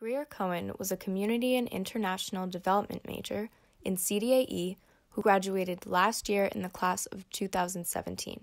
Greer Cohen was a Community and International Development major in CDAE who graduated last year in the class of 2017.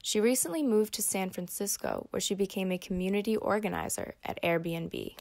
She recently moved to San Francisco, where she became a community organizer at Airbnb.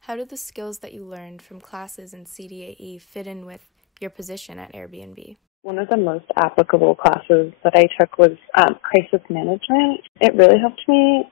How did the skills that you learned from classes in CDAE fit in with your position at Airbnb? One of the most applicable classes that I took was crisis management. It really helped me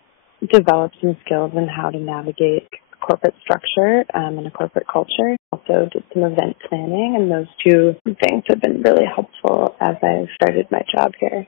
develop some skills in how to navigate corporate structure and a corporate culture. Also did some event planning, and those two things have been really helpful as I've started my job here.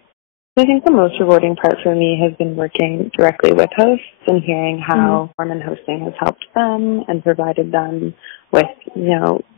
I think the most rewarding part for me has been working directly with hosts and hearing how Mormon hosting has helped them and provided them with,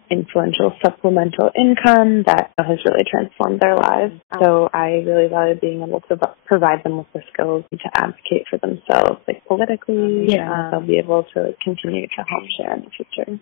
influential supplemental income that has really transformed their lives. So I really value being able to provide them with the skills to advocate for themselves, politically. They'll be able to continue to home share in the future.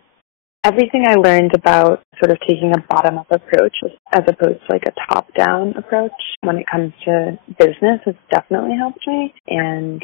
Everything I learned about sort of taking a bottom-up approach as opposed to a top-down approach when it comes to business has definitely helped me. And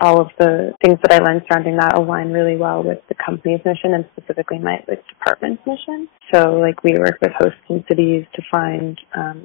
all of the things that I learned surrounding that align really well with the company's mission and specifically my department's mission. So we work with hosts in cities to find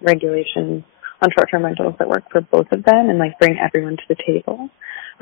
regulations on short-term rentals that work for both of them and bring everyone to the table.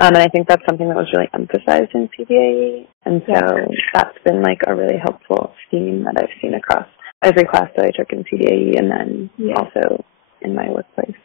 And I think that's something that was really emphasized in CDAE. And so that's been a really helpful theme that I've seen across every class that I took in CDAE and then also in my workplace.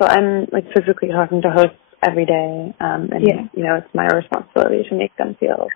So I'm physically talking to hosts every day. It's my responsibility to make them feel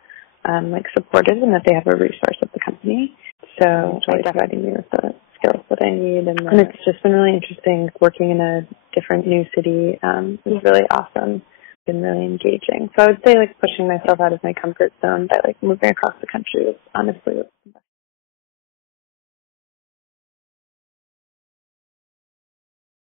supported and that they have a resource at the company. So providing me with the skills that I need. And it's just been really interesting working in a different new city. It's really awesome. Been really engaging. So I would say pushing myself out of my comfort zone by moving across the country was honestly